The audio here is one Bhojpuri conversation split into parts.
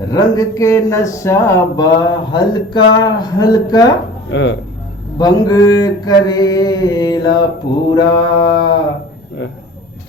रंग के नशा बा हल्का हल्का भंग करेला पूरा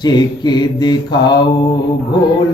चेके दिखाओ घोल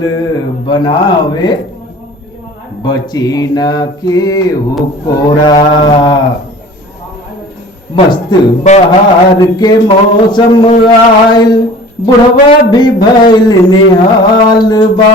बनावे बची न के हो कोरा मस्त बहार के मौसम आयल बुढ़वा भी भैल निहाल बा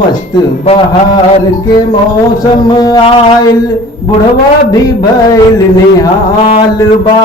मस्त बहार के मौसम आयल बुढ़वा भी भैल निहाल बा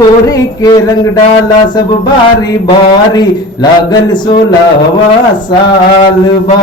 गोरी के रंग डाला सब बारी बारी लागल 16वां साल बा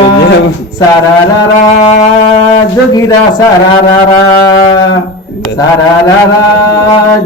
सारा रा जोगिरा सारा रा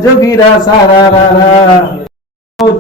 जोगिरा सारा रा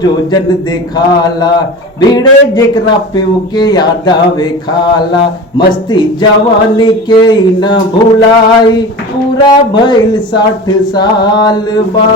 जो जन देखाला बीड़े जेकरा पे के याद आवे खाला मस्ती जवानी के न भुलाई पूरा भइल 60 साल बा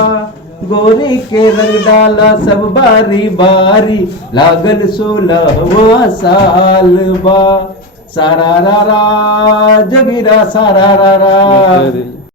गोरी के रंग डाला सब बारी बारी लागल 16वां साल बा सारा रा जोगिरा सारा रा